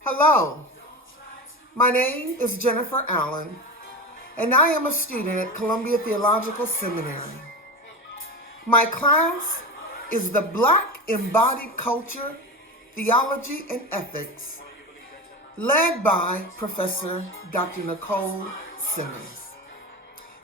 Hello, my name is Jennifer Allen, and I am a student at Columbia Theological Seminary. My class is the Black Embodied Culture, Theology and Ethics, led by Professor Dr. Nicole Simmons.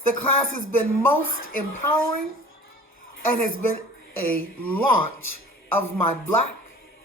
The class has been most empowering and has been a launch of my Black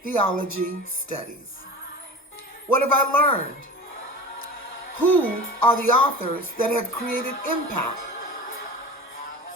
theology studies. What have I learned? Who are the authors that have created impact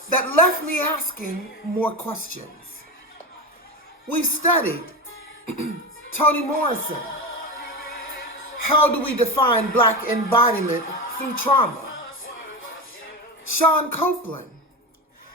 that left me asking more questions? We studied Toni Morrison. How do we define Black embodiment through trauma? Sean Copeland.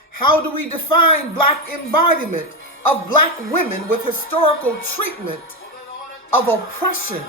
How do we define Black embodiment of Black women with historical treatment of oppression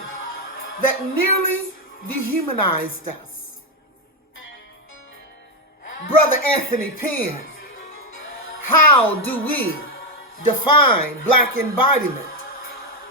that nearly dehumanized us? Brother Anthony Penn. How do we define Black embodiment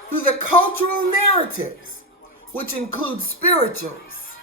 through the cultural narratives, which include spirituals,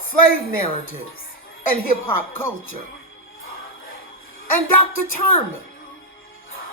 slave narratives, and hip-hop culture? And Dr. Turman,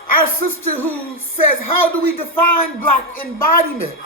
our sister who says, how do we define Black embodiment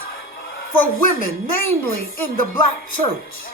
for women, namely in the Black church,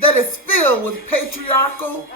that is filled with patriarchal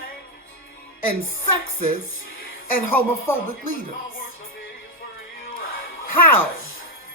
and sexist and homophobic leaders? How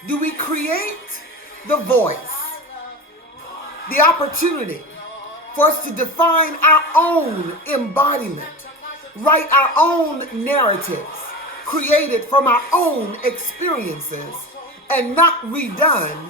do we create the voice, the opportunity for us to define our own embodiment, write our own narratives created from our own experiences and not redone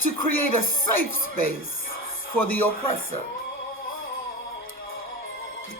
to create a safe space for the oppressor?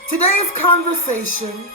Today's conversation,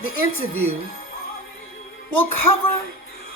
the interview, will cover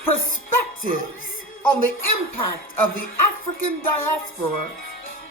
perspectives on the impact of the African diaspora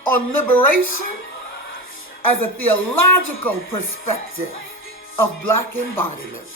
on liberation as a theological perspective of Black embodiment.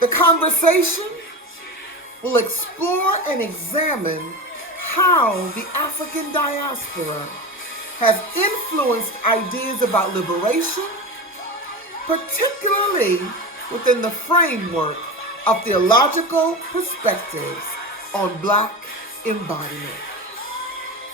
The conversation will explore and examine how the African diaspora has influenced ideas about liberation, particularly within the framework of theological perspectives on Black embodiment.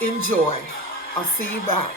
Enjoy. I'll see you back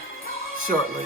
shortly.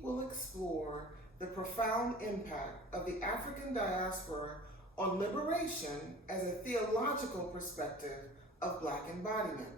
We'll explore the profound impact of the African diaspora on liberation as a theological perspective of Black embodiment.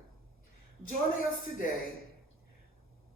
Joining us today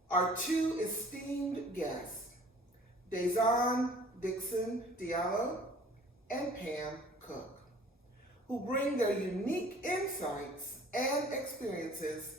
are two esteemed guests, Dazon Dixon Diallo and Pam Cook, who bring their unique insights and experiences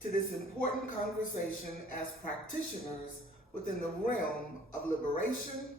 to this important conversation as practitioners within the realm of liberation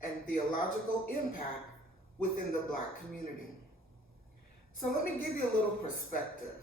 and theological impact within the Black community. So let me give you a little perspective.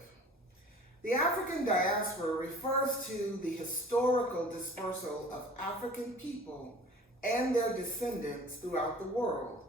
The African diaspora refers to the historical dispersal of African people and their descendants throughout the world,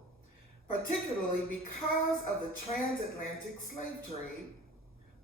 particularly because of the transatlantic slave trade,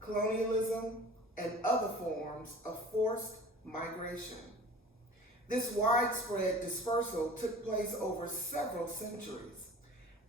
colonialism, and other forms of forced migration. This widespread dispersal took place over several centuries,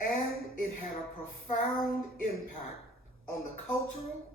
and it had a profound impact on the cultural,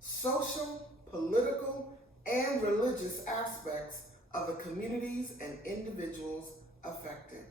social, political, and religious aspects of the communities and individuals affected.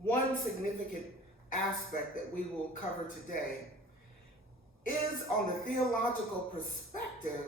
One significant aspect that we will cover today is on the theological perspective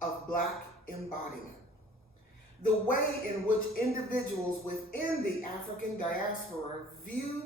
of Black embodiment, the way in which individuals within the African diaspora view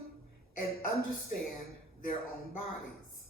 and understand their own bodies,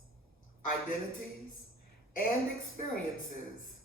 identities, and experiences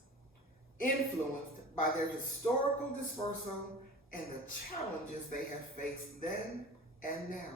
influenced by their historical dispersal and the challenges they have faced then and now.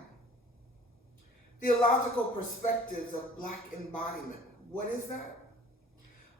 Theological perspectives of Black embodiment. What is that?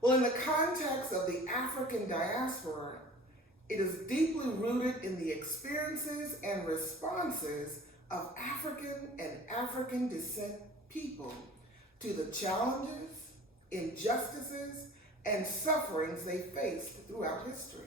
Well, in the context of the African diaspora, it is deeply rooted in the experiences and responses of African and African descent people to the challenges, injustices, and sufferings they faced throughout history.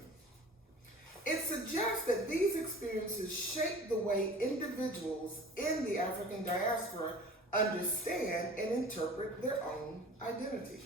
It suggests that these experiences shape the way individuals in the African diaspora understand and interpret their own identities.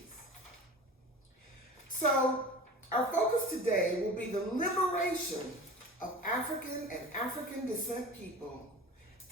So, our focus today will be the liberation of African and African descent people,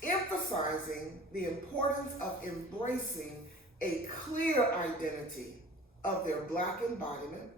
emphasizing the importance of embracing a clear identity of their Black embodiment.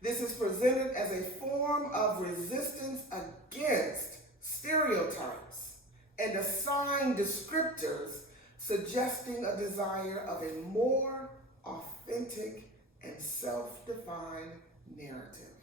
This is presented as a form of resistance against stereotypes and assigned descriptors suggesting a desire of a more authentic and self-defined narrative.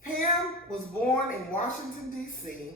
Pam was born in Washington, D.C.,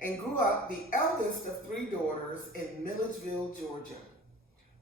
and grew up the eldest of 3 daughters in Milledgeville, Georgia.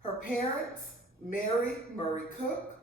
Her parents, Mary Murray Cook,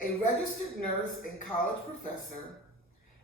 a registered nurse and college professor,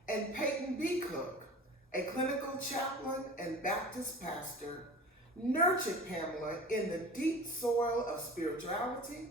and Peyton B. Cook, a clinical chaplain and Baptist pastor, nurtured Pamela in the deep soil of spirituality,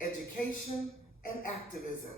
education, and activism.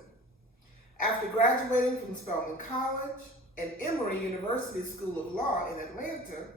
After graduating from Spelman College and Emory University School of Law in Atlanta,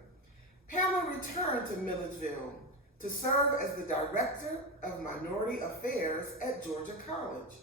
Pamela returned to Milledgeville to serve as the Director of Minority Affairs at Georgia College,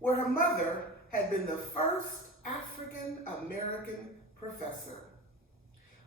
where her mother had been the first African American professor.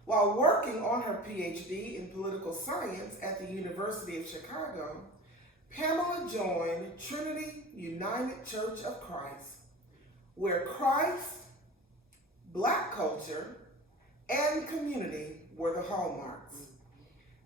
While working on her PhD in political science at the University of Chicago, Pamela joined Trinity United Church of Christ, where Christ, Black culture, and community were the hallmarks.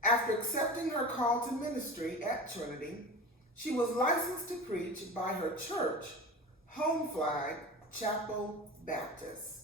After accepting her call to ministry at Trinity, she was licensed to preach by her church, Home Flag Chapel Baptist.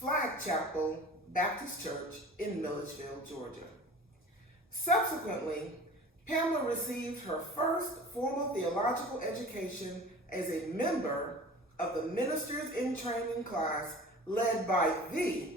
Flag Chapel Baptist Church in Milledgeville, Georgia. Subsequently, Pamela received her first formal theological education as a member of the Ministers in Training class led by the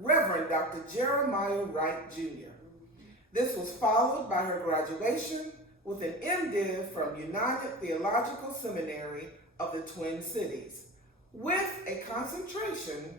Reverend Dr. Jeremiah Wright Jr. This was followed by her graduation with an MDiv from United Theological Seminary of the Twin Cities, with a concentration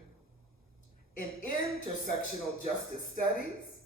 in intersectional justice studies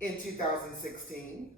in 2016,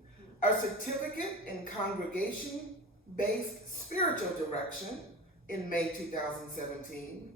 a certificate in congregation-based spiritual direction in May 2017,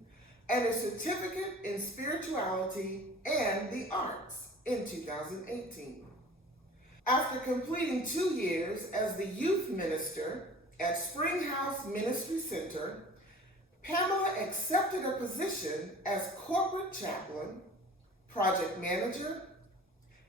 and a certificate in spirituality and the arts in 2018. After completing 2 years as the youth minister at Springhouse Ministry Center, Pamela accepted a position as corporate chaplain, project manager,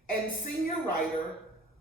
and senior writer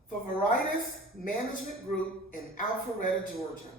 for Veritas Management Group in Alpharetta, Georgia.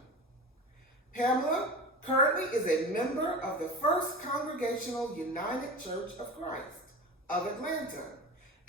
Pamela currently is a member of the First Congregational United Church of Christ of Atlanta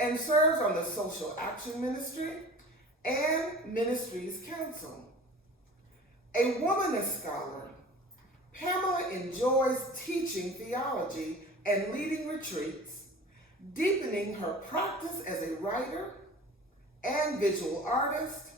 and serves on the Social Action Ministry and Ministries Council. A Womanist Scholar, Pamela enjoys teaching theology and leading retreats, deepening her practice as a writer and visual artist,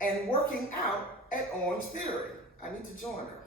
and working out at Orange Theory. I need to join her.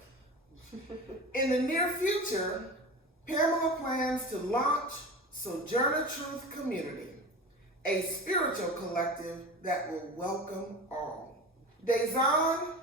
In the near future, Pamela plans to launch Sojourner Truth Community, a spiritual collective that will welcome all. Dazon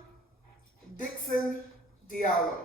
Dixon Diallo.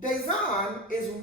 Dazon is a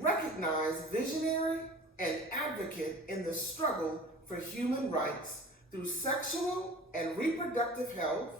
recognized visionary and advocate in the struggle for human rights through sexual and reproductive health,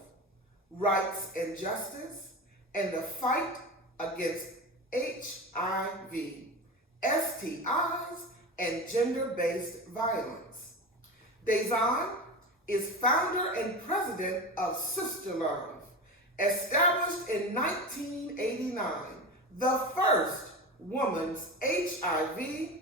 rights and justice, and the fight against HIV, STIs, and gender-based violence. Dazon is founder and president of SisterLove, established in 1989, the first woman's HIV,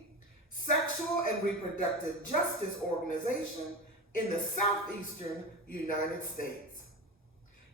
sexual and reproductive justice organization in the southeastern United States.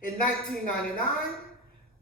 In 1999,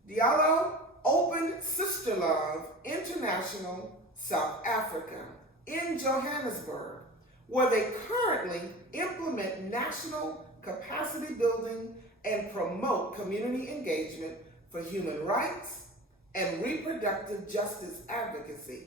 Diallo opened SisterLove International South Africa in Johannesburg, where they currently implement national capacity building and promote community engagement for human rights and reproductive justice advocacy,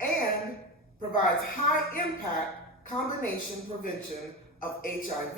and provides high-impact combination prevention of HIV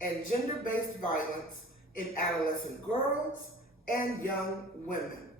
and gender-based violence in adolescent girls and young women.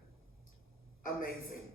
Amazing.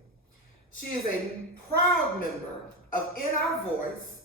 She is a proud member of In Our Voice,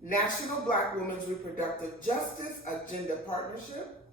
National Black Women's Reproductive Justice Agenda Partnership,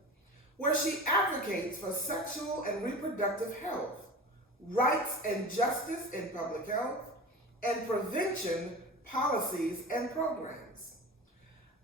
where she advocates for sexual and reproductive health, rights and justice in public health, and prevention policies and programs.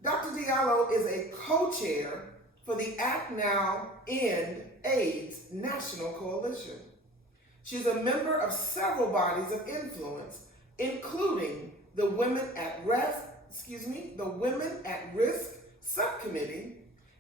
Dr. Diallo is a co-chair for the Act Now End AIDS National Coalition. She's a member of several bodies of influence, including the Women at Risk Subcommittee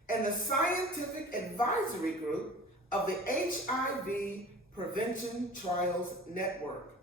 and the Scientific Advisory Group of the HIV Prevention Trials Network,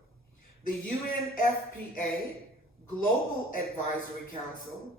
the UNFPA Global Advisory Council,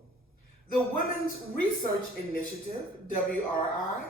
the Women's Research Initiative, WRI,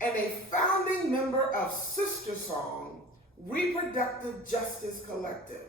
and a founding member of SisterSong Reproductive Justice Collective.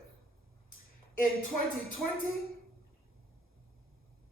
In 2020,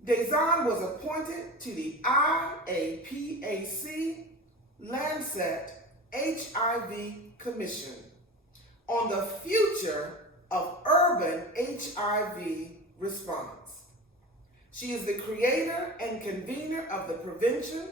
Dazon was appointed to the IAPAC Lancet HIV Commission on the future of urban HIV response. She is the creator and convener of the Prevention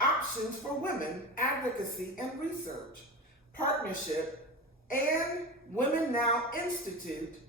Options for Women Advocacy and Research Partnership and Women Now Institute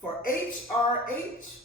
for HRH-RJ,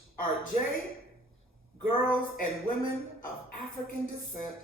Girls and Women of African Descent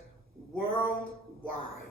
worldwide.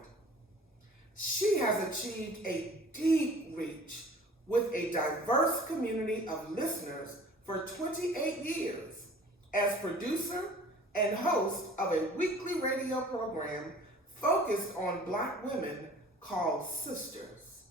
She has achieved a deep reach with a diverse community of listeners for 28 years as producer and host of a weekly radio program focused on Black women called Sisters,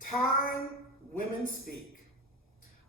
Time Women Speak,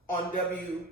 on WRFG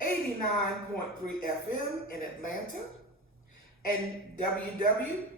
89.3 FM in Atlanta and www.wrfg.org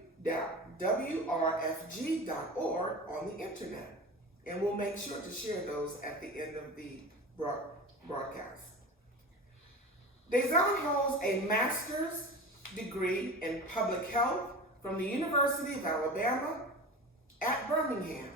on the internet. And we'll make sure to share those at the end of the broadcast. Dazon holds a master's degree in public health from the University of Alabama at Birmingham,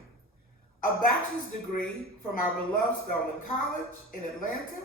a bachelor's degree from our beloved Spelman College in Atlanta,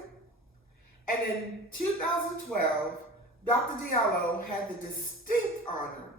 and in 2012, Dr. Diallo had the distinct honor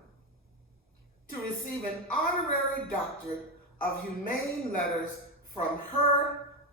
to receive an honorary doctorate of humane letters from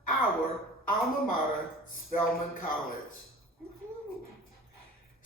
our alma mater, Spelman College.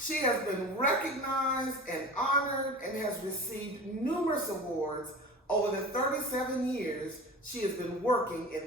She has been recognized and honored and has received numerous awards over the 37 years she has been working in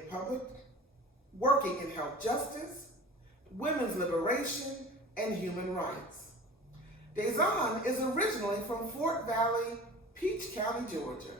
health justice, women's liberation, and human rights. Dazon is originally from Fort Valley, Peach County, Georgia.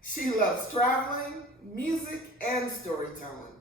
She loves traveling, music, and storytelling.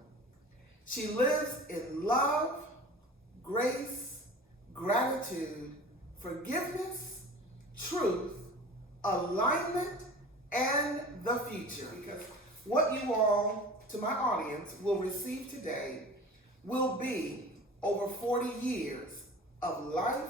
She lives in love, grace, gratitude, forgiveness, truth, alignment, and the future. Because what you all, to my audience, will receive today will be over 40 years of life,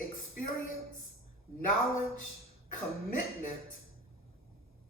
experience, knowledge, commitment,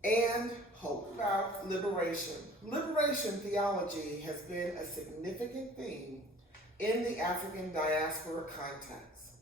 and hope. About liberation. Liberation theology has been a significant theme in the African diaspora context.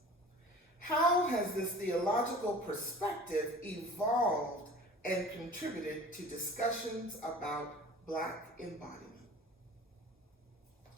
How has this theological perspective evolved and contributed to discussions about Black embodiment?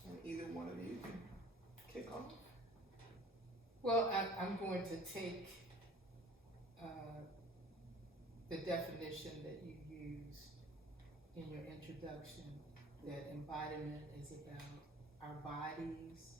And either one of you can kick off. Well, I'm going to take the definition that you used in your introduction, that embodiment is about our bodies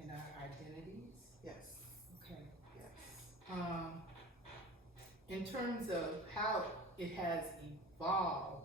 and our identities. Yes. Okay. Yes. In terms of how it has evolved,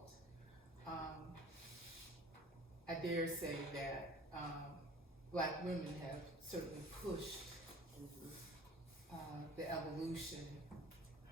I dare say that Black women have certainly pushed the evolution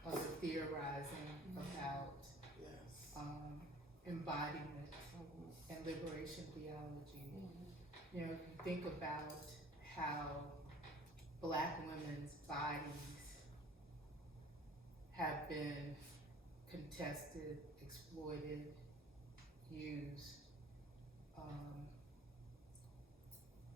of the theorizing about Yes. embodiment and liberation theology. You know, if you think about how Black women's bodies have been contested, exploited, used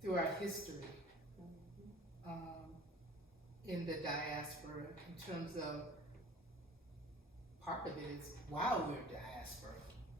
throughout history in the diaspora, in terms of part of it is why we're diaspora.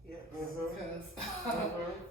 Yes. Because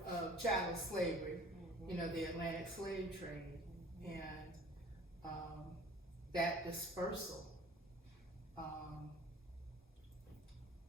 of chattel slavery, you know, the Atlantic slave trade, and that dispersal.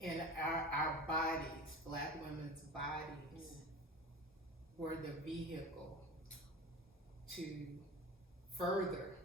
And our bodies, Black women's bodies, were the vehicle to further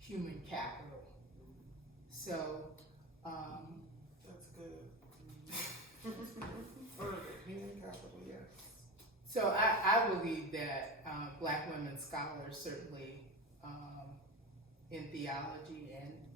human capital. So, That's good. Further, human capital, yes. so I believe that Black women scholars, certainly in theology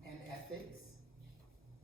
and ethics,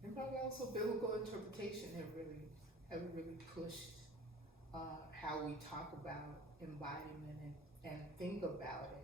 and probably also biblical interpretation, have really pushed how we talk about embodiment and think about it.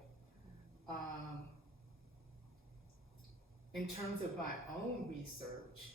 In terms of my own research,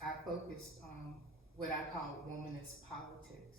I focused on what I call womanist politics.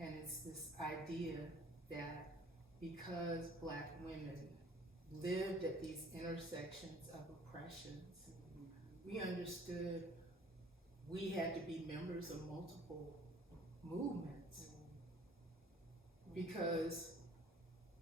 And it's this idea that because Black women lived at these intersections of oppressions, we understood we had to be members of multiple movements because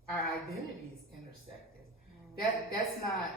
our identities intersected. That's not,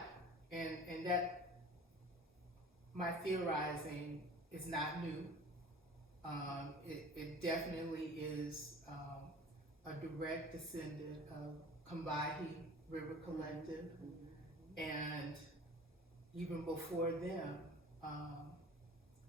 and that my theorizing is not new. It definitely is a direct descendant of Combahee River Collective, and even before them,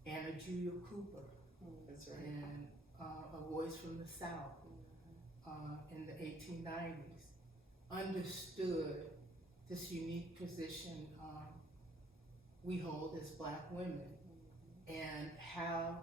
Anna Julia Cooper, That's right. and A Voice from the South in the 1890s, understood this unique position we hold as Black women, and how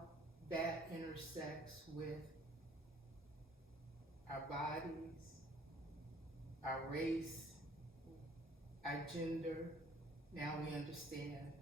that intersects with our bodies, our race, our gender. Now we understand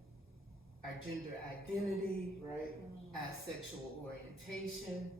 our gender identity, Right. our sexual orientation,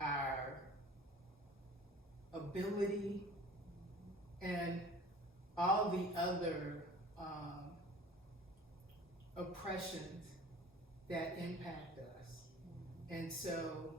our ability, and all the other oppressions that impact us. And so,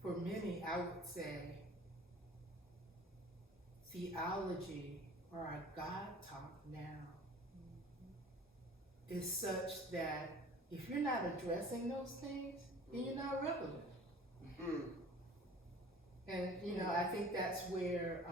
for many, I would say, theology, or our God talk now, is such that if you're not addressing those things, then you're not relevant. And, you know, I think that's where,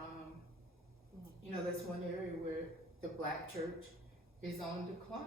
you know, that's one area where the Black church is on decline,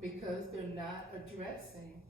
because they're not addressing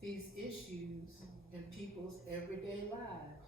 these issues in people's everyday lives.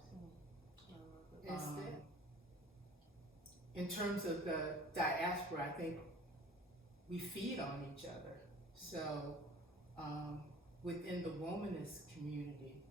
Instead, in terms of the diaspora, I think we feed on each other. So within the womanist community,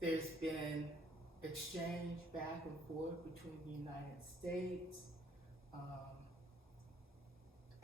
there's been exchange back and forth between the United States,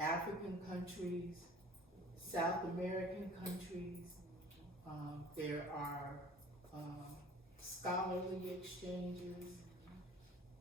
African countries, South American countries. There are scholarly exchanges,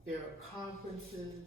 there are conferences,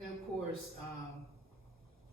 and of course,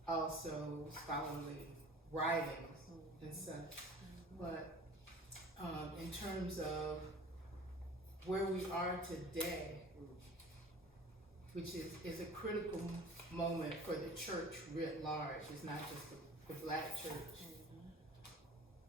also scholarly writings and such. But in terms of where we are today, which is a critical moment for the church writ large, it's not just the Black church.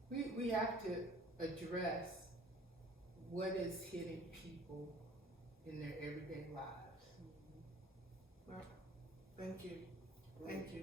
We have to address what is hitting people in their everyday lives. Well, thank you. Thank you.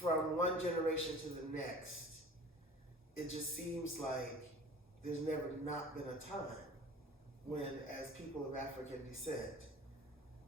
From one generation to the next, it just seems like there's never not been a time when, as people of African descent,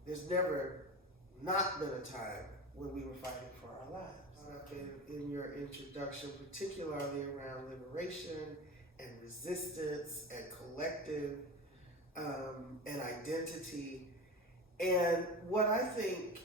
there's never not been a time when we were fighting for our lives. In your introduction, particularly around liberation and resistance and collective and identity. And what I think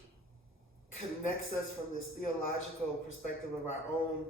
connects us from this theological perspective of our own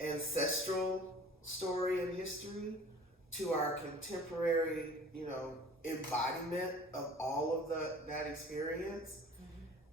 ancestral story and history to our contemporary, embodiment of all of that experience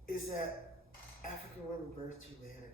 is that African women birthed humanity.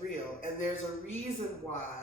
Real. And there's a reason why,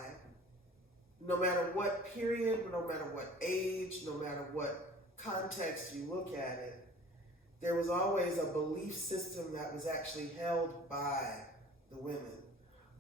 no matter what period, no matter what age, no matter what context you look at it, there was always a belief system that was actually held by the women.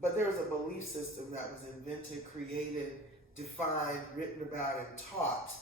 But there was a belief system that was invented, created, defined, written about, and taught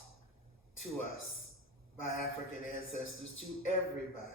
to us by African ancestors, to everybody.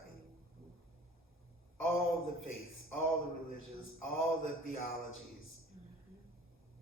All the faiths, all the religions, all the theologies,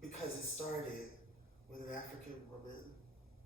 because it started with an African woman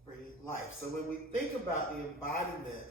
bringing life. So when we think about the embodiment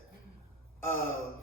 of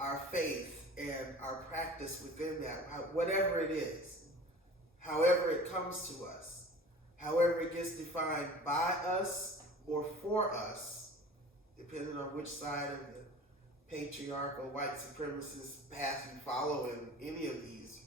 our faith and our practice within that, whatever it is, however it comes to us, however it gets defined by us or for us, depending on which side of the patriarchal white supremacist path you follow in any of these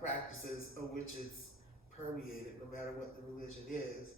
practices of which it's permeated, no matter what the religion is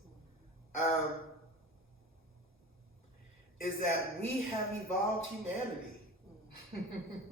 that we have evolved humanity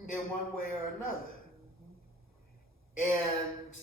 in one way or another. And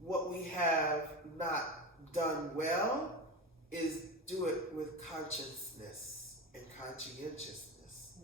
what we have not done well is do it with consciousness and conscientiousness.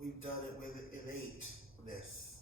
We've done it with innateness,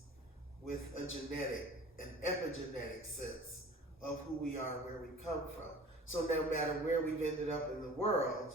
with a genetic and epigenetic sense of who we are, where we come from. So no matter where we've ended up in the world,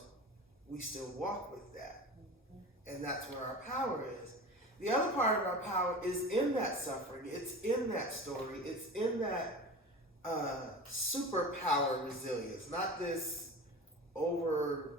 we still walk with that. And that's where our power is. The other part of our power is in that suffering. It's in that story. It's in that superpower resilience, not this overused,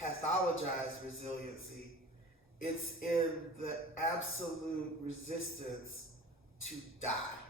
pathologized resiliency. It's in the absolute resistance to die.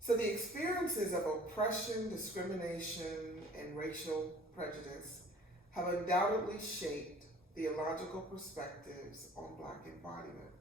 So the experiences of oppression, discrimination, and racial prejudice have undoubtedly shaped theological perspectives on Black embodiment.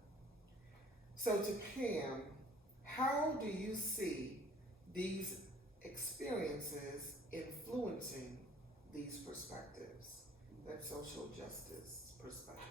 So to Pam, how do you see these experiences influencing these perspectives, that social justice perspective?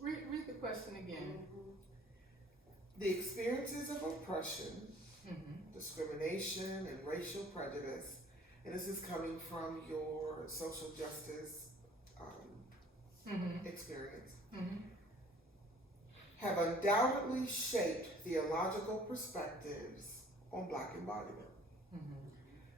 Read the question again. The experiences of oppression, discrimination, and racial prejudice, and this is coming from your social justice experience, have undoubtedly shaped theological perspectives on Black embodiment.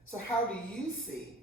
So how do you see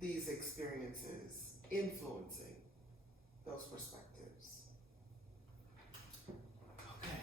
these experiences influencing those perspectives? Okay.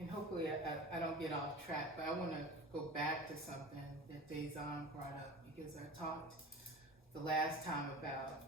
And hopefully I don't get off track, but I want to go back to something that Dazon brought up, because I talked the last time about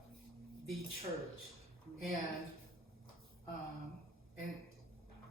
the church, and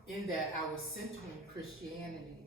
in that I was centering Christianity,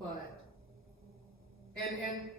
but and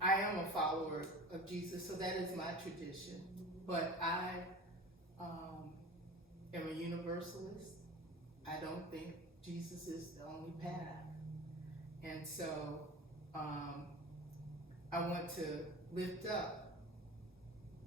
I am a follower of Jesus, so that is my tradition, but I am a universalist. I don't think Jesus is the only path. And so I want to lift up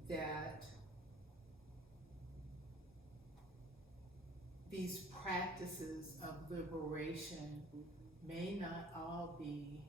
that these practices of liberation may not all be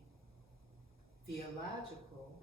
theological,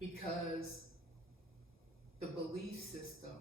because the belief system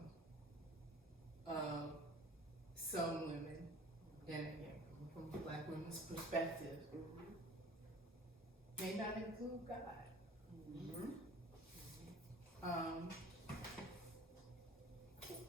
of some women, and again, from Black women's perspective, may not include God.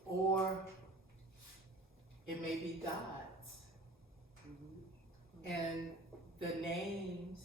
Or it may be God's. And the names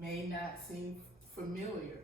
may not seem familiar.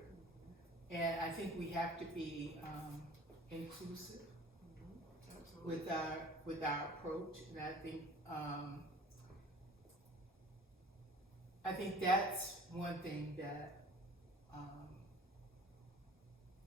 And I think we have to be inclusive with our approach. And I think that's one thing that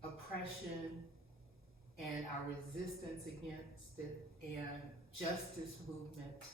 oppression and our resistance against it and justice movement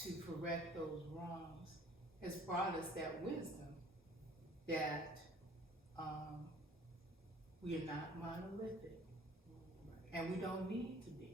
to correct those wrongs has brought us that wisdom that we are not monolithic, and we don't need to be.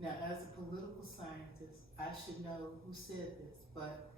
Now, as a political scientist, I should know who said this, but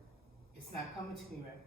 it's not coming to me right.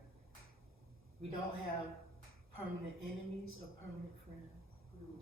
We don't have permanent enemies or permanent friends,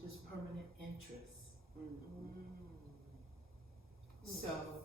just permanent interests. So,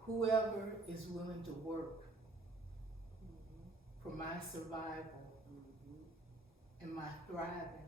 whoever is willing to work for my survival and my thriving,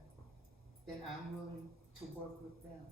then I'm willing to work with them.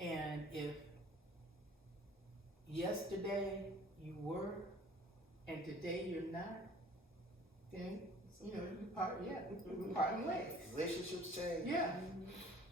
And if yesterday you were and today you're not, then we're parting ways. Relationships change. Yeah.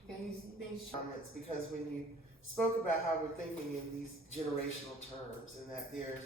Things change. Comments, because when you spoke about how we're thinking in these generational terms, and that there's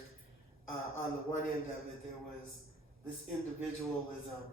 on the one end of it there was this individualism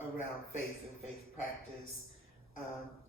around faith and faith practice,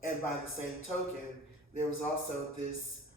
and by the same token there was also this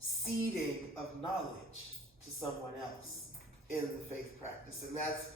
seeding of knowledge to someone else in the faith practice, and that's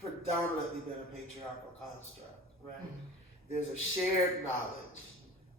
predominantly been a patriarchal construct, right? There's a shared knowledge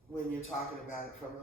when you're talking about it from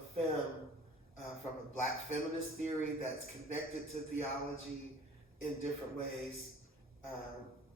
a black feminist theory that's connected to theology in different ways,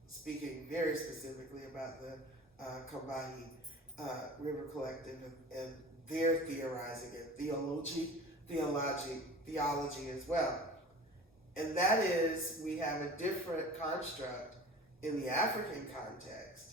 speaking very specifically about the Combahee River Collective and their theorizing and theology as well. And that is, we have a different construct in the African context,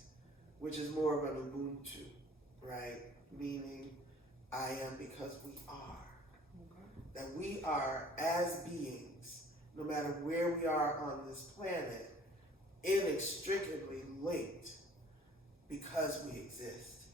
which is more of an Ubuntu, right? Meaning, I am because we are. That we are, as beings, no matter where we are on this planet, inextricably linked because we exist.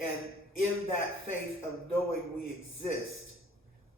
And in that faith of knowing we exist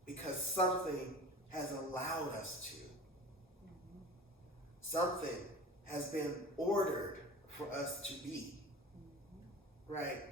because something has allowed us to, something has been ordered for us to be, right?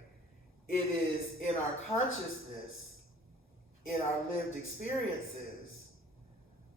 It is in our consciousness, in our lived experiences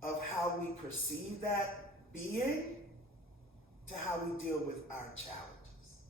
of how we perceive that being to how we deal with our challenges.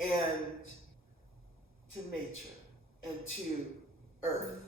And to nature, and to earth,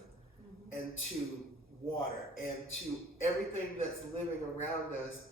and to water, and to everything that's living around us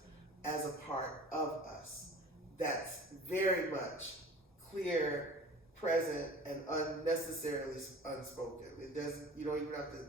as a part of us. That's very much clear, present, and unnecessarily unspoken. It doesn't, you don't even have to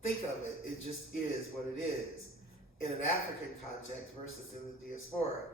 think of it. It just is what it is in an African context versus in the diaspora.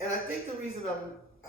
And I think the reason I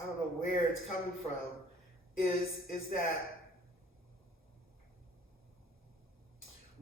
don't know where it's coming from is that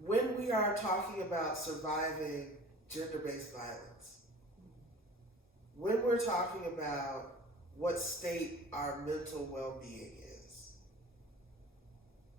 when we are talking about surviving gender-based violence, when we're talking about what state our mental well-being is,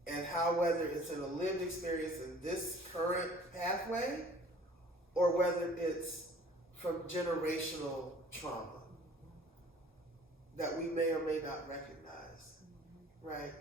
and how whether it's in a lived experience in this current pathway, or whether it's from generational trauma that we may or may not recognize, right?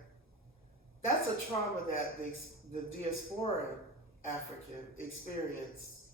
That's a trauma that the diaspora African experience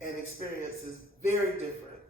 is very different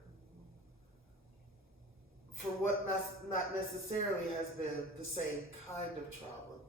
from what not necessarily has been the same kind of trauma,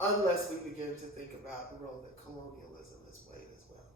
unless we begin to think about the role that colonialism has played as well.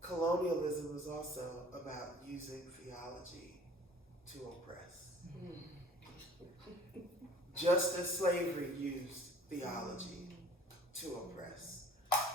Colonialism is also about using theology to oppress. Just as slavery used theology to oppress.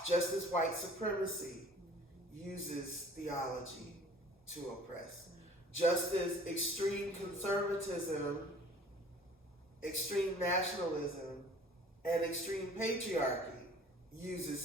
Just as white supremacy uses theology to oppress. just as extreme conservatism, extreme nationalism, and extreme patriarchy use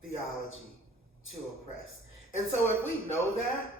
theology to oppress. And so if we know that,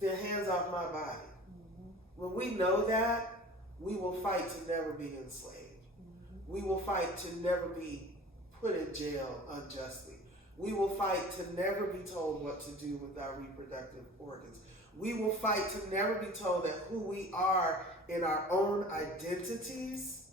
then hands off my body. When we know that, we will fight to never be enslaved. We will fight to never be put in jail unjustly. We will fight to never be told what to do with our reproductive organs. We will fight to never be told that who we are in our own identities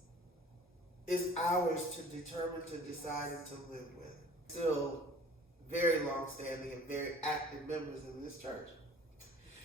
is ours to determine, to decide, and to live with. Still very long-standing and very active members in this church.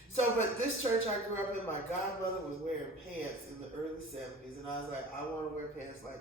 So, but this church I grew up in, my godmother was wearing pants in the early 70s, and I was like, I want to wear pants like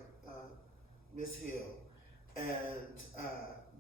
Miss Hill. And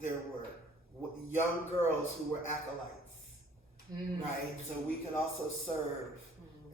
there were young girls who were acolytes, right? So we could also serve,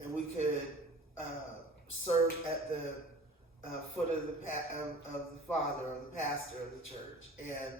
and we could serve at the foot of the father or the pastor of the church. And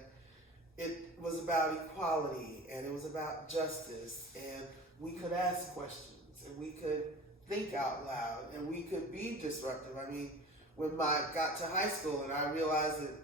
it was about equality, and it was about justice, and we could ask questions, and we could think out loud, and we could be disruptive. I mean, when I got to high school and I realized that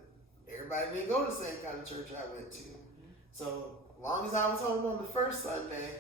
everybody didn't go to the same kind of church I went to. So as long as I was home on the first Sunday,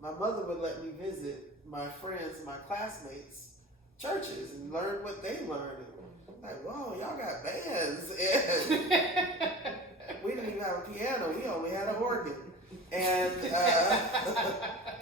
my mother would let me visit my friends, my classmates' churches and learn what they learned. And I'm like, whoa, y'all got bands. And we didn't even have a piano. We only had an organ. And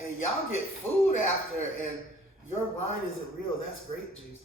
and y'all get food after, and your wine isn't real. That's grape juice.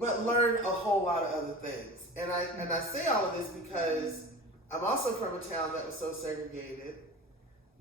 But learn a whole lot of other things. And I say all of this because I'm also from a town that was so segregated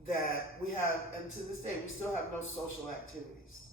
that we have, and to this day, we still have no social activities.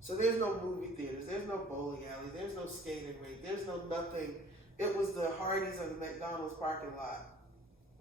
So there's no movie theaters, there's no bowling alley, there's no skating rink, there's no nothing. It was the Hardee's or the McDonald's parking lot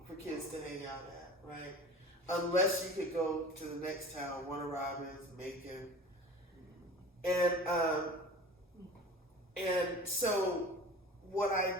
for kids to hang out at, right? Unless you could go to the next town, Warner Robins, Macon. And so what I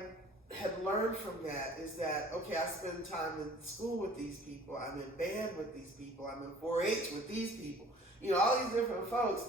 had learned from that is that, okay, I spend time in school with these people, I'm in band with these people, I'm in 4-H with these people, you know, all these different folks,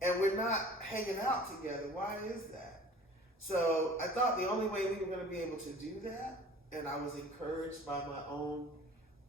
and we're not hanging out together. Why is that? So I thought the only way we were going to be able to do that, and I was encouraged by my own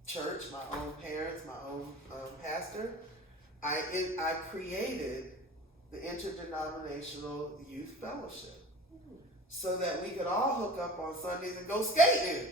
church, my own parents, my own pastor, I created the Interdenominational Youth Fellowship so that we could all hook up on Sundays and go skating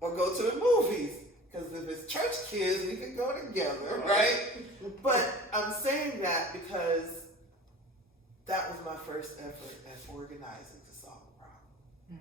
or go to the movies. Because if it's church kids, we could go together, right? But I'm saying that because that was my first effort at organizing to solve a problem.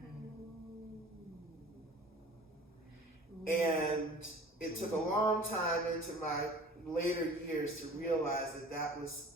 And it took a long time into my later years to realize that that was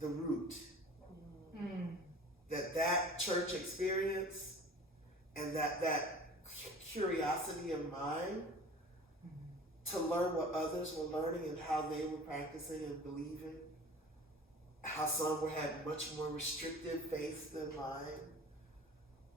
the root. That church experience and that curiosity of mine to learn what others were learning and how they were practicing and believing, how some had much more restrictive faiths than mine,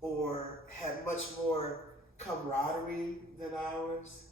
or had much more camaraderie than ours.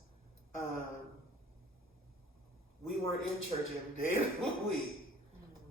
We weren't in church every day of the week,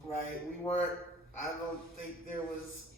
right? We weren't. I don't think there was,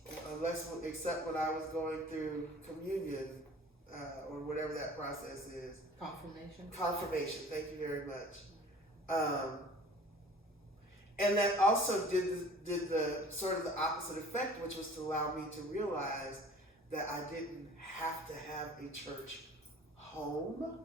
except when I was going through communion or whatever that process is. Confirmation, thank you very much. And that also did the sort of the opposite effect, which was to allow me to realize that I didn't have to have a church home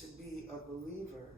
to be a believer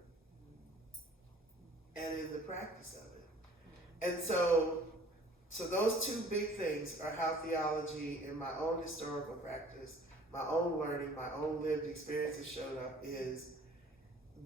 and in the practice of it. And so those two big things are how theology in my own historical practice, my own learning, my own lived experiences showed up, is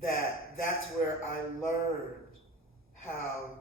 that's where I learned how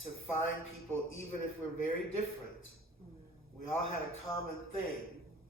to find people, even if we're very different. We all had a common thing,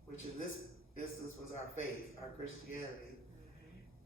which in this instance was our faith, our Christianity.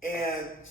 And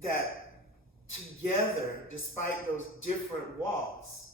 that together, despite those different walls,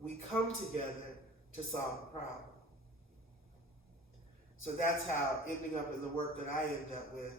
we come together to solve a problem. So that's how, ending up in the work that I end up with,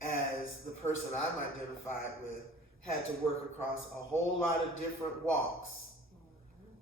as the person I'm identified with, had to work across a whole lot of different walks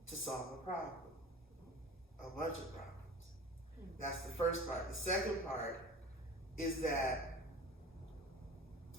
to solve a problem, a bunch of problems. That's the first part. The second part is that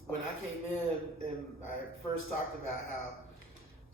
when I came in and I first talked about how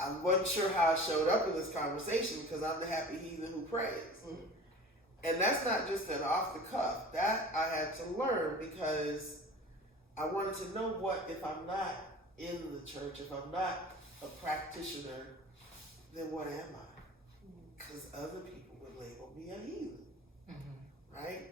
I wasn't sure how I showed up in this conversation because I'm the happy heathen who prays. And that's not just an off the cuff. That I had to learn because I wanted to know what if I'm not in the church, if I'm not a practitioner, then what am I? Because other people would label me a heathen, right?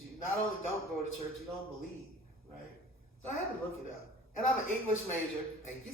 You not only don't go to church, you don't believe, right? So I had to look it up. And I'm an English major. Thank you,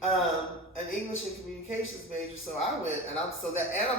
Pamela. An English and communications major. So I went, and I'm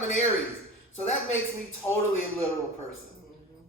an Aries. So that makes me totally a literal person.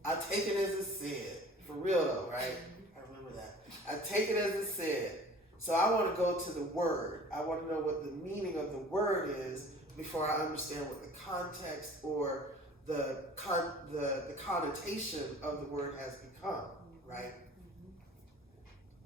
I take it as it's said. For real though, right? I remember that. I take it as it's said. So I want to go to the word. I want to know what the meaning of the word is before I understand what the context or the connotation of the word has become, right?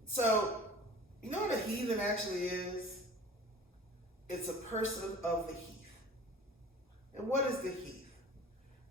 So, you know what a heathen actually is? It's a person of the heath. And what is the heath?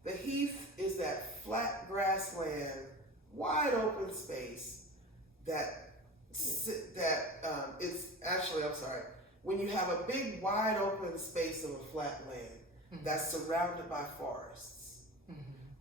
The heath is that flat grassland, wide open space when you have a big wide open space of a flat land that's surrounded by forests.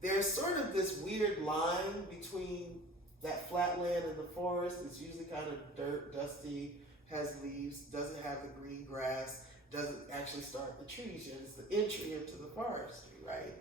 There's sort of this weird line between that flat land and the forest. It's usually kind of dirt, dusty, has leaves, doesn't have the green grass, doesn't actually start the trees yet. It's the entry into the forestry, right?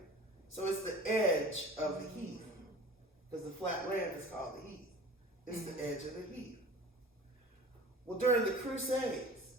So it's the edge of the heath, because the flat land is called the heath. It's the edge of the heath. Well, during the Crusades,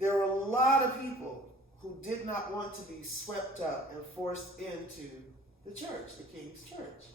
there were a lot of people who did not want to be swept up and forced into the church, the King's Church.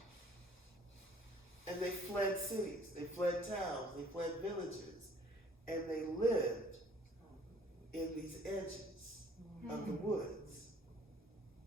And they fled cities, they fled towns, they fled villages, and they lived in these edges of the woods,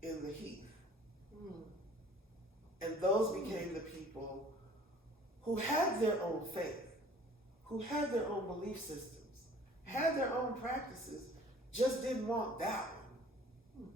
in the heath. And those became the people who had their own faith, who had their own belief systems, had their own practices, just didn't want that one,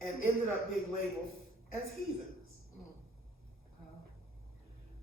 and ended up being labeled as heathens.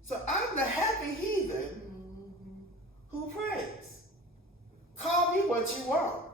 So I'm the happy heathen who prays. Call me what you want.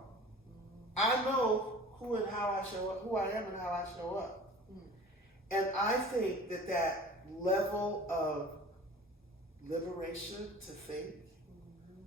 I know who and how I show up, who I am and how I show up. And I think that level of liberation to think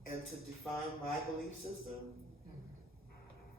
and to define my belief system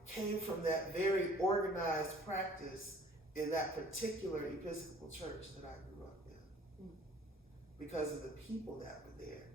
came from that very organized practice in that particular Episcopal church that I grew up in. Because of the people that were there,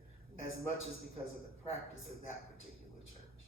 as much as because of the practice in that particular church.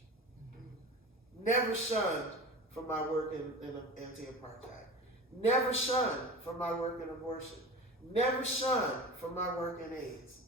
Never shunned for my work in anti-apartheid. Never shunned for my work in abortion. Never shunned for my work in AIDS.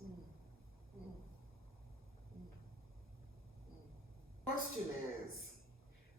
The question is,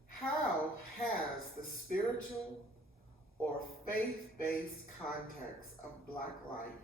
how has the spiritual or faith-based context of Black life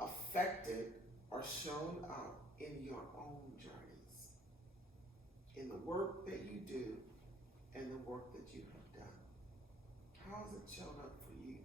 affected or shown up in your own journeys, in the work that you do and the work that you have done? How has it shown up for you?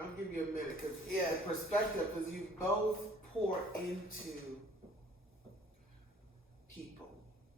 I'll give you a minute, because the perspective is you both pour into people.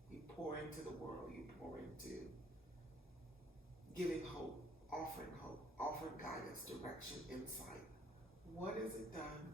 You pour into the world. You pour into giving hope, offering guidance, direction, insight. What has it done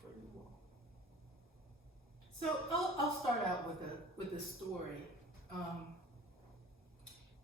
for you all? So I'll start out with a story.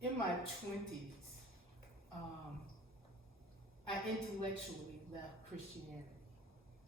In my 20s, I intellectually left Christianity.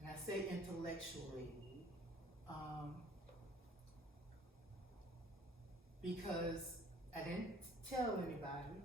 And I say intellectually because I didn't tell anybody.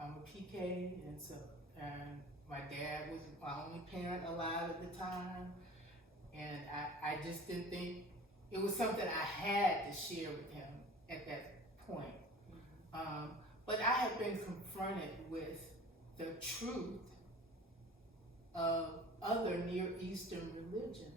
I'm a PK, and my dad was my only parent alive at the time, and I just didn't think it was something I had to share with him at that point. But I had been confronted with the truth of other Near Eastern religions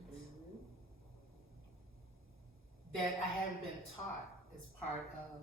that I haven't been taught as part of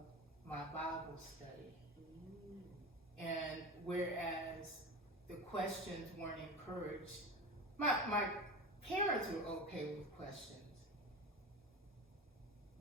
my Bible study. And whereas the questions weren't encouraged, my parents were okay with questions,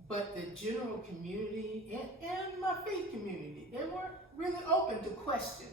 but the general community and my faith community, they weren't really open to questions.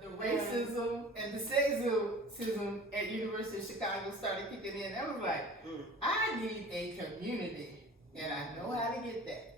The racism and the sexism at University of Chicago started kicking in. I was like, I need a community, and I know how to get that.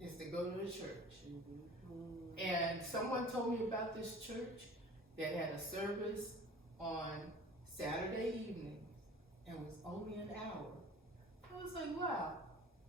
Is to go to the church. And someone told me about this church that had a service on Saturday evening and was only an hour. I was like, wow,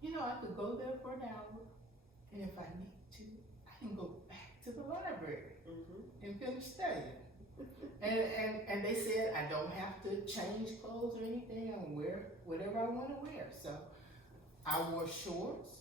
I could go there for an hour, and if I need to, I can go back to the library and finish studying. And they said I don't have to change clothes or anything. I can wear whatever I want to wear. So I wore shorts.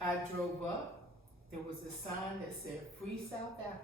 I drove up. There was a sign that said Free South Africa.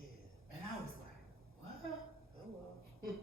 Yeah. And I was like, what? Hello.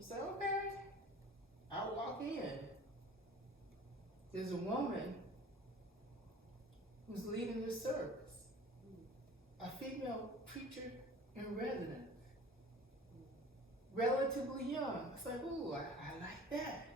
So, okay. I walk in. There's a woman who's leading the service. A female preacher in residence. Relatively young. It's like, ooh, I like that.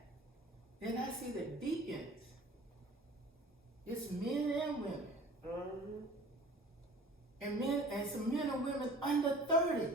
Then I see the deacons. It's men and women. And some men and women under 30.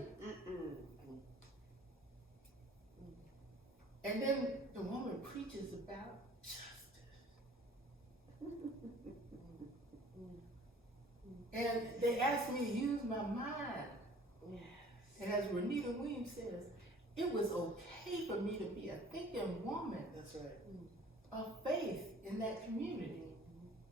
And then the woman preaches about justice. And they asked me to use my mind. And as Renita Williams says, it was okay for me to be a thinking woman. That's right. Of faith in that community.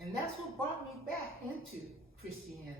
And that's what brought me back into Christianity.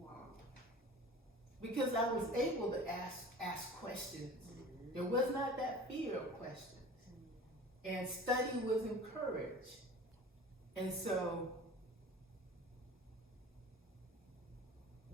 Wow. Because I was able to ask questions. There was not that fear of questions. And study was encouraged. And so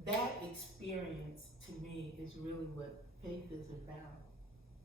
that experience to me is really what faith is about.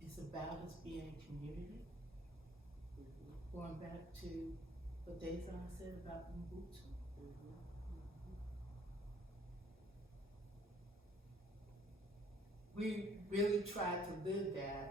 It's about us being a community. Going back to what Dazon said about Ubuntu. We really tried to live that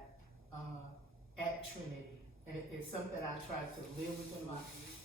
at Trinity, and it's something I try to live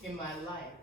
in my life.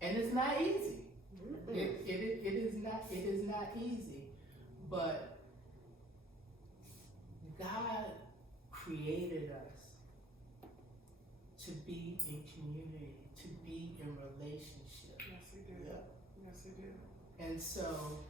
And it's not easy. It is not easy, but God created us to be in community, to be in relationship. Yes, he did. Yes, he did. And so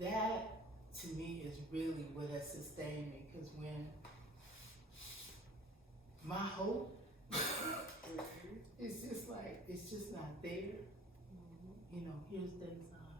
that to me is really what has sustained me, because when my hope it's just not there. Here's Dazon,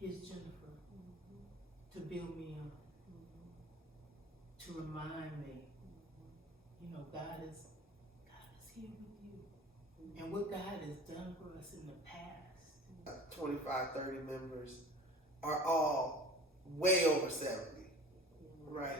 here's Jennifer, to build me up, to remind me, God is here with you. And what God has done for us in the past. 25, 30 members are all way over 70, right?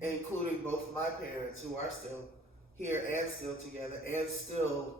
Including both my parents, who are still here and still together and still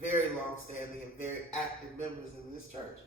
very long-standing and very active members in this church.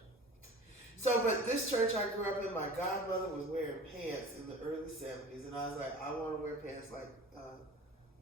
So, but this church I grew up in, my godmother was wearing pants in the early 70s, and I was like, I want to wear pants like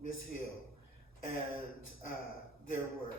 Miss Hill. And there were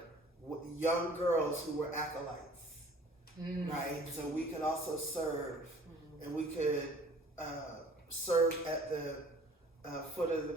young girls who were acolytes, right? So we could also serve, and we could serve at the foot of the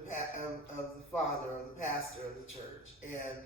father or the pastor of the church. And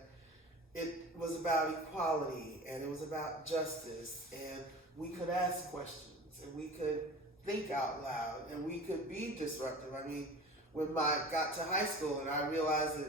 it was about equality, and it was about justice, and we could ask questions, and we could think out loud, and we could be disruptive. I mean, when I got to high school and I realized that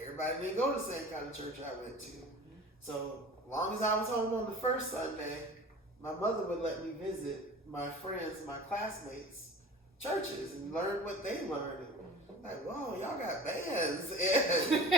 everybody didn't go to the same kind of church I went to. So long as I was home on the first Sunday, my mother would let me visit my friends, my classmates' churches and learn what they learned. And like, whoa, y'all got bands. And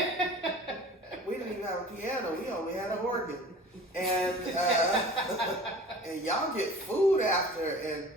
we didn't even have a piano. We only had an organ. And and y'all get food after. And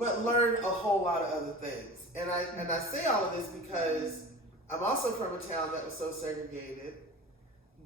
but learn a whole lot of other things. And I say all of this because I'm also from a town that was so segregated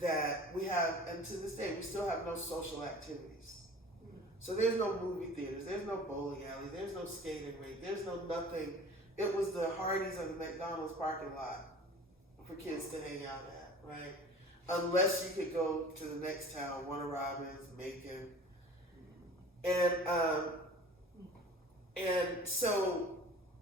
that we have, and to this day, we still have no social activities. So there's no movie theaters, there's no bowling alley, there's no skating rink, there's no nothing. It was the Hardee's or the McDonald's parking lot for kids to hang out at, right? Unless you could go to the next town, Warner Robins, Macon. And so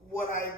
what I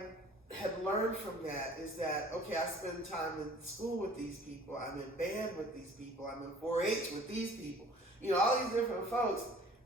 had learned from that is that, okay, I spend time in school with these people, I'm in band with these people, I'm in 4-H with these people, you know, all these different folks,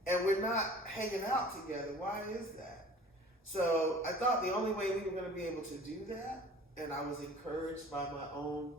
and we're not hanging out together. Why is that? So I thought the only way we were going to be able to do that, and I was encouraged by my own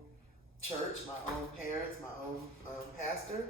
church, my own parents, my own pastor,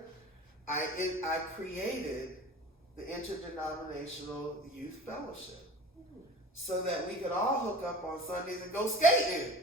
I created the Interdenominational Youth Fellowship so that we could all hook up on Sundays and go skating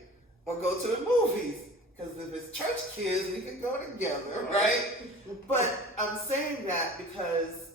or go to the movies. Because if it's church kids, we can go together, right? But I'm saying that because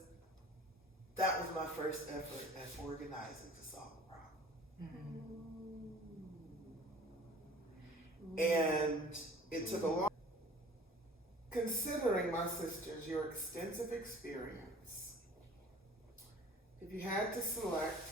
that was my first effort at organizing to solve a problem. And it took a long. Considering, my sisters, your extensive experience, if you had to select,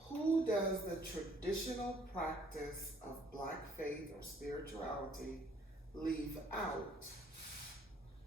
who does the traditional practice of Black faith or spirituality leave out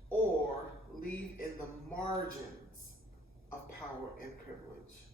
or leave in the margins of power and privilege?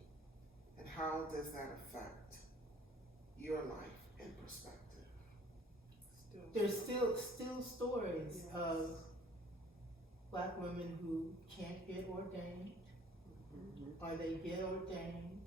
And how does that affect your life and perspective? There's still stories of Black women who can't get ordained, or they get ordained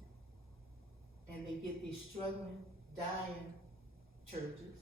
and they get these struggling, dying churches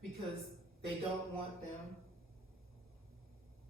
because they don't want them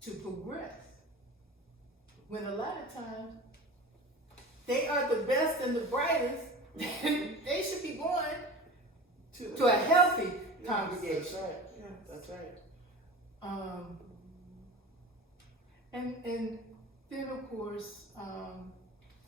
to progress. When a lot of times they are the best and the brightest, and they should be going to a healthy congregation. That's right. Yeah, that's right. And then of course,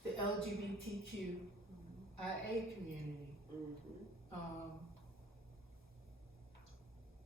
the LGBTQIA community.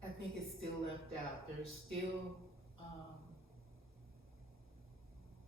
I think it's still left out. There's still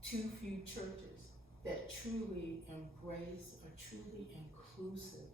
too few churches that truly embrace or truly inclusive.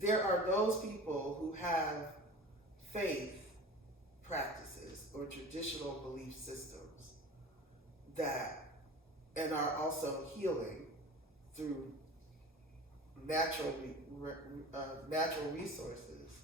There are those people who have faith practices or traditional belief systems that, and are also healing through natural resources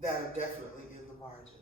that are definitely in the margins.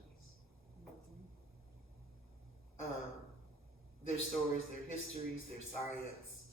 Their stories, their histories, their science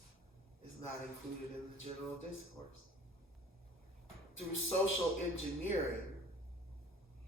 is not included in the general discourse. Through social engineering,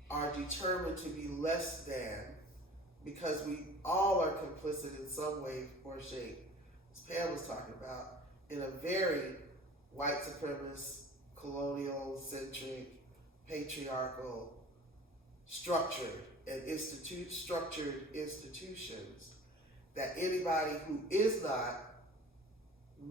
are determined to be less than because we all are complicit in some way or shape, as Pam was talking about, in a very white supremacist, colonial-centric, patriarchal, structured institutions that anybody who is not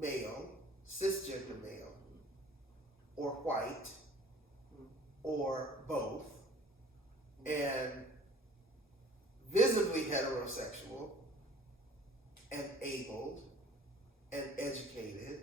male, cisgender male, or white, or both, and visibly heterosexual, and abled, and educated,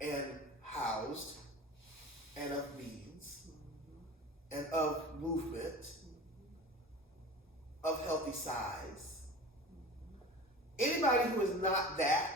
and housed, and of means, and of movement, of healthy size. Anybody who is not that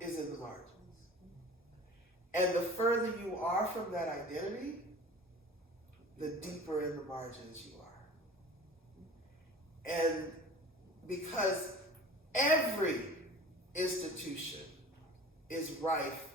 is in the margins. And the further you are from that identity, the deeper in the margins you are. And because every institution is rife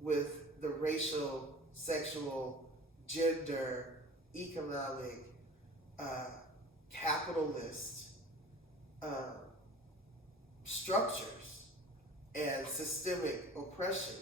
with the racial, sexual, gender, economic, capitalist structures and systemic oppressions.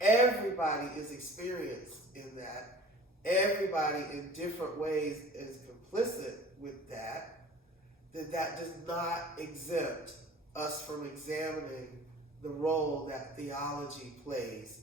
Everybody is experienced in that. Everybody in different ways is complicit with that. that does not exempt us from examining the role that theology plays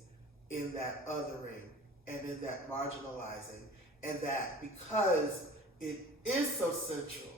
in that othering and in that marginalizing, and that because it is so central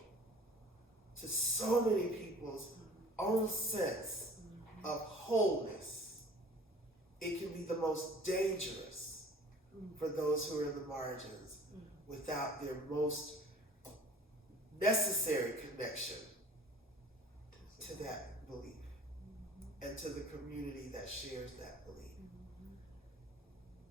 to so many people's own sense of wholeness, it can be the most dangerous for those who are in the margins without their most necessary connection to that belief and to the community that shares that belief.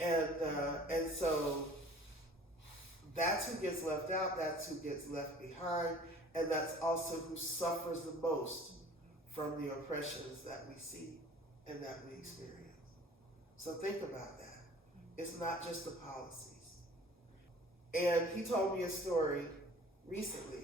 And so that's who gets left out, that's who gets left behind, and that's also who suffers the most from the oppressions that we see and that we experience. So think about that. It's not just the policies. And he told me a story recently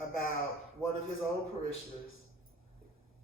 about one of his own parishioners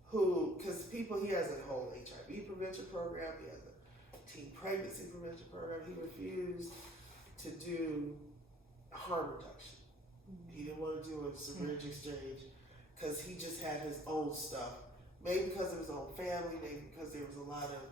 who, because he has a whole HIV prevention program, he has a teen pregnancy prevention program, he refused to do harm reduction. He didn't want to do a syringe exchange because he just had his own stuff. Maybe because of his own family, maybe because there was a lot of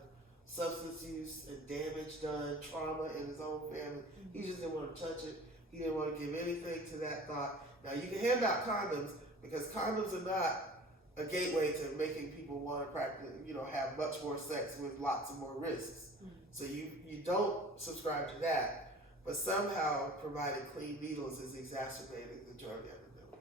substance use and damage done, trauma in his own family. He just didn't want to touch it. He didn't want to give anything to that thought. Now you can hand out condoms because condoms are not a gateway to making people want to practice, have much more sex with lots of more risks. So you don't subscribe to that. But somehow providing clean needles is exacerbating the drug epidemic.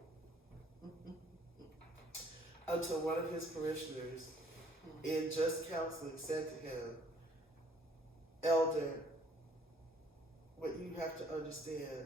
Until one of his parishioners, in just counseling, said to him, "Elder, what you have to understand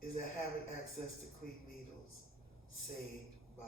is that having access to clean needles saved my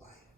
life."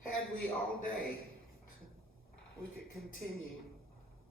Had we all day, we could continue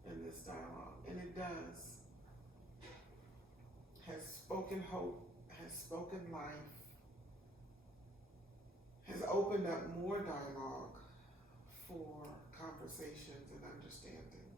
in this dialogue, and it does. Has spoken hope, has spoken life, has opened up more dialogue for conversations and understanding.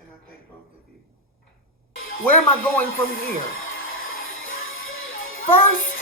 And I thank both of you. Where am I going from here? First,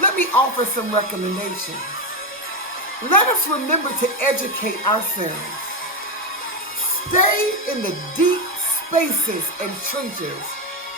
let me offer some recommendations. Let us remember to educate ourselves. Stay in the deep spaces and trenches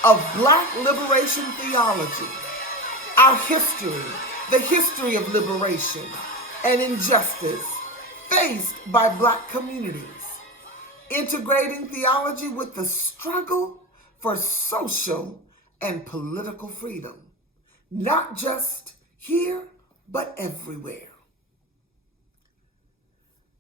of Black liberation theology, our history, the history of liberation and injustice faced by Black communities, integrating theology with the struggle for social and political freedom, not just here, but everywhere.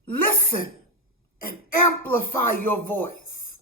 Listen and amplify your voice.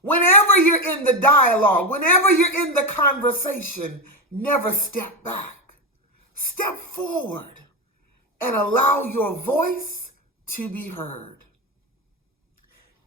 Whenever you're in the dialogue, whenever you're in the conversation, never step back. Step forward and allow your voice to be heard.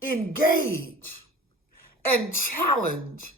Engage and challenge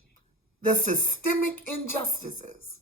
the systemic injustices.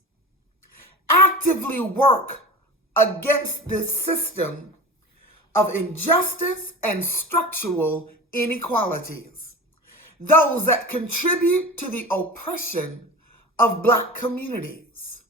Actively work against this system of injustice and structural inequalities, those that contribute to the oppression of Black communities,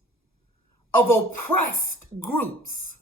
of oppressed groups,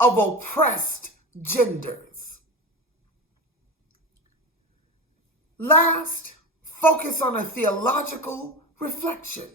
of oppressed genders. Last, focus on a theological reflection.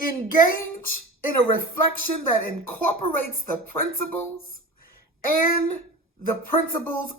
Engage in a reflection that incorporates the principles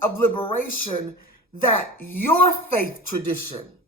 of liberation that your faith tradition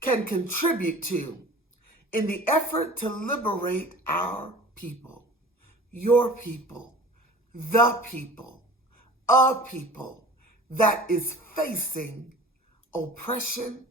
can contribute to in the effort to liberate our people, your people, the people, a people that is facing oppression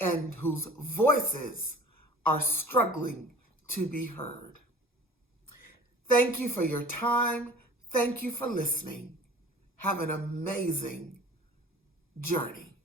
and whose voices are struggling to be heard. Thank you for your time. Thank you for listening. Have an amazing journey.